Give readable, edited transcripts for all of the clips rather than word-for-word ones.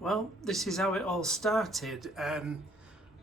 Well, this is how it all started.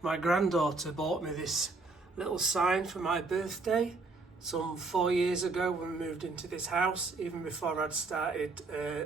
My granddaughter bought me this little sign for my birthday some 4 years ago when we moved into this house, even before I'd started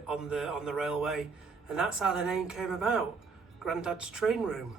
on the railway, and that's how the name came about, Grandad's Train Room.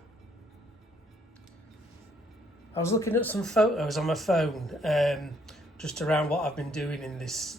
I was looking at some photos on my phone, just around what I've been doing in this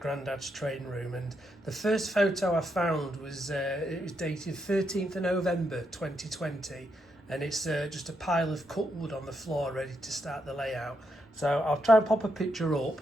Grandad's Train Room, and the first photo I found was it was dated 13th of November 2020, and it's just a pile of cut wood on the floor ready to start the layout. So I'll try and pop a picture up.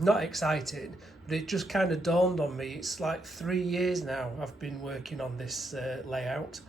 Not excited, but it just kind of dawned on me. It's like 3 years now I've been working on this layout,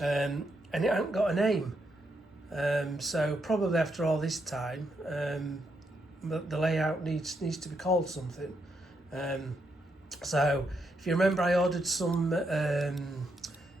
and it hasn't got a name. So probably after all this time, the layout needs to be called something. So if you remember, I ordered some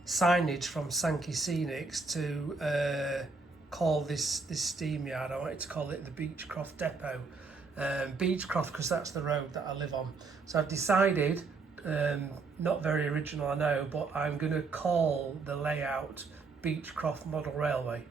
signage from Sankey Scenics to call this steam yard. I wanted to call it the Beechcroft Depot. Beechcroft because that's the road that I live on. So I've decided, not very original I know, but I'm going to call the layout Beechcroft Model Railway.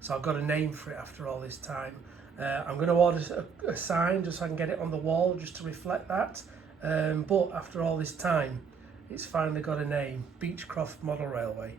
So I've got a name for it after all this time. I'm going to order a sign just so I can get it on the wall just to reflect that. But after all this time, it's finally got a name, Beechcroft Model Railway.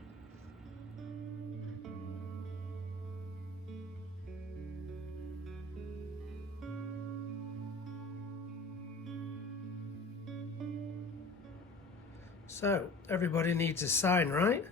So everybody needs a sign, right?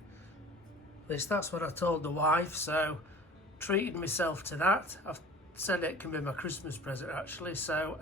At least that's what I told the wife, so treated myself to that. I've said it can be my Christmas present actually, so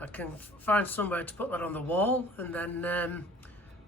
I can find somewhere to put that on the wall, and then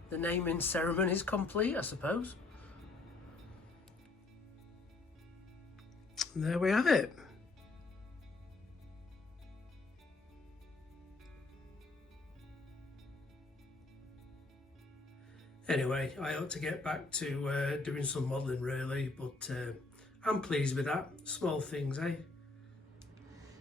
the naming ceremony is complete, I suppose. And there we have it. Anyway, I ought to get back to doing some modelling really, but I'm pleased with that. Small things, eh?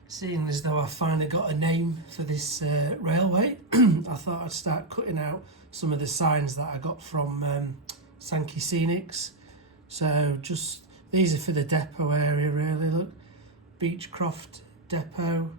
Seeing as though I finally got a name for this railway, I thought I'd start cutting out some of the signs that I got from Sankey Scenics. So just, these are for the depot area really, look, Beechcroft Depot.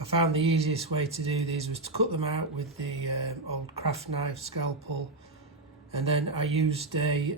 I found the easiest way to do these was to cut them out with the old craft knife scalpel, and then I used a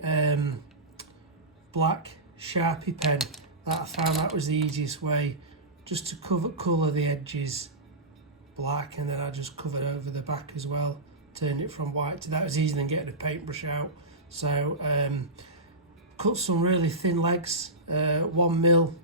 black Sharpie pen. That I found that was the easiest way, just to colour the edges black, and then I just covered over the back as well, turned it from white to that. It was easier than getting a paintbrush out. So cut some really thin legs, 1mm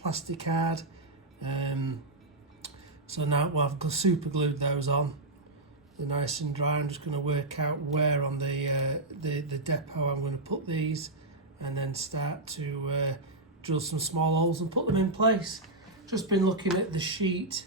plastic card. So now I've super glued those on. They're nice and dry. I'm just going to work out where on the depot I'm going to put these, and then start to drill some small holes and put them in place. Just been looking at the sheet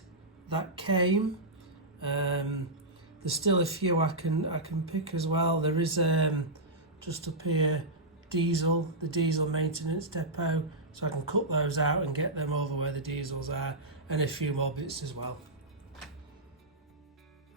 that came. There's still a few I can pick as well. There is just up here the diesel maintenance depot, so I can cut those out and get them over where the diesels are, and a few more bits as well.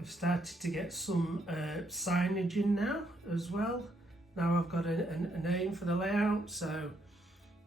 I've started to get some signage in now as well. Now I've got a name for the layout, so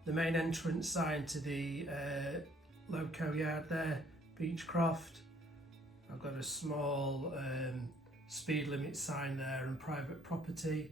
the main entrance sign to the Loco yard there, Beechcroft. I've got a small speed limit sign there and private property.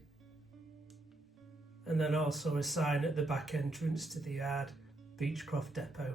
And then also a sign at the back entrance to the yard, Beechcroft Depot.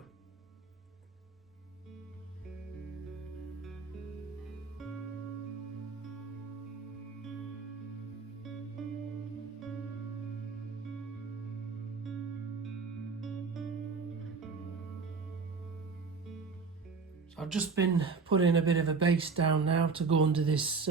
So I've just been putting a bit of a base down now to go under this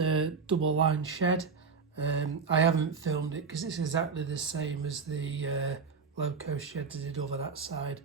double line shed. I haven't filmed it because it's exactly the same as the Loco shed I did over that side,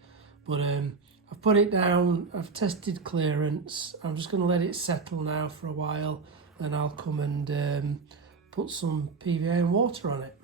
but I've put it down, I've tested clearance. I'm just going to let it settle now for a while, then I'll come and put some PVA and water on it.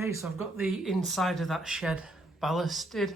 Okay, so I've got the inside of that shed ballasted.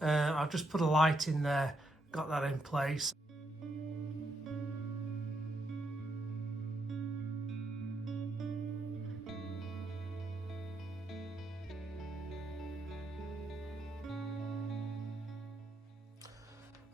I've just put a light in there, got that in place.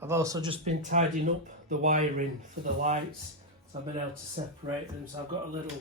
I've also just been tidying up the wiring for the lights, so I've been able to separate them. So I've got a little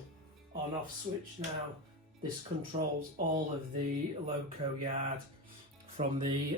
on-off switch now. This controls all of the Loco yard from the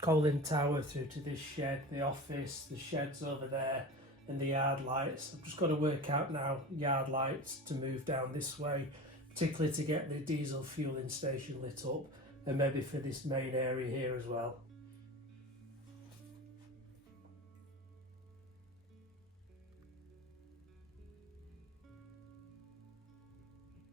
coaling tower through to this shed, the office, the sheds over there, and the yard lights. I've just got to work out now yard lights to move down this way, particularly to get the diesel fueling station lit up, and maybe for this main area here as well.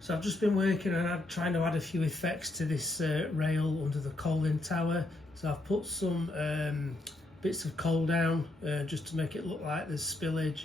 So I've just been working on trying to add a few effects to this rail under the coaling tower. So I've put some bits of coal down just to make it look like there's spillage,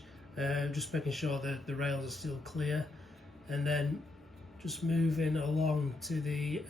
just making sure that the rails are still clear, and then just moving along to the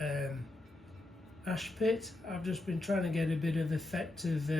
ash pit. I've just been trying to get a bit of effect of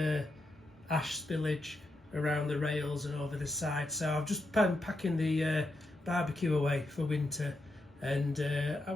ash spillage around the rails and over the side. So I've just been packing the barbecue away for winter. And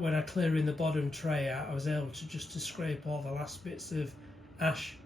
when I clear in the bottom tray out, I was able to just scrape all the last bits of ash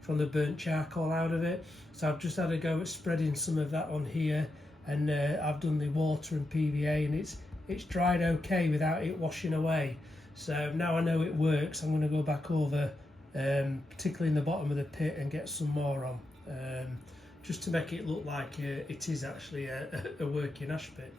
from the burnt charcoal out of it. So I've just had a go at spreading some of that on here, and I've done the water and PVA, and it's dried okay without it washing away. So now I know it works, I'm going to go back over, particularly in the bottom of the pit, and get some more on, just to make it look like it is actually a working ash pit.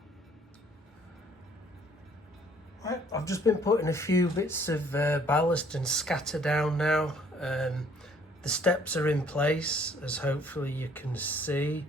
Right, I've just been putting a few bits of ballast and scatter down now. The steps are in place, as hopefully you can see.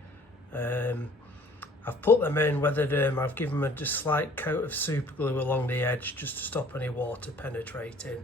I've put them in, weathered them. I've given them a just slight coat of super glue along the edge just to stop any water penetrating.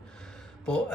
But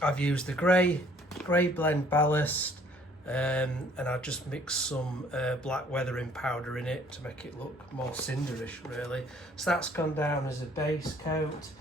I've used the grey blend ballast, and I've just mixed some black weathering powder in it to make it look more cinderish really. So that's gone down as a base coat.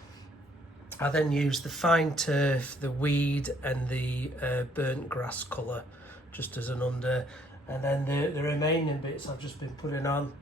I then used the fine turf, the weed and the burnt grass colour just as an under, and then the remaining bits I've just been putting on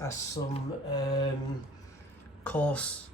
as some coarse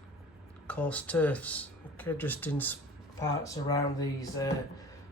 turfs, okay, just in parts around these,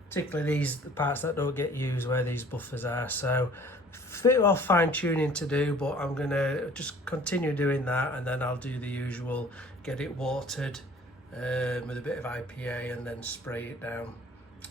particularly these parts that don't get used where these buffers are. So a bit of fine tuning to do, but I'm gonna just continue doing that, and then I'll do the usual, get it watered with a bit of IPA, and then spray it down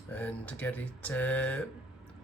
and get it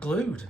glued.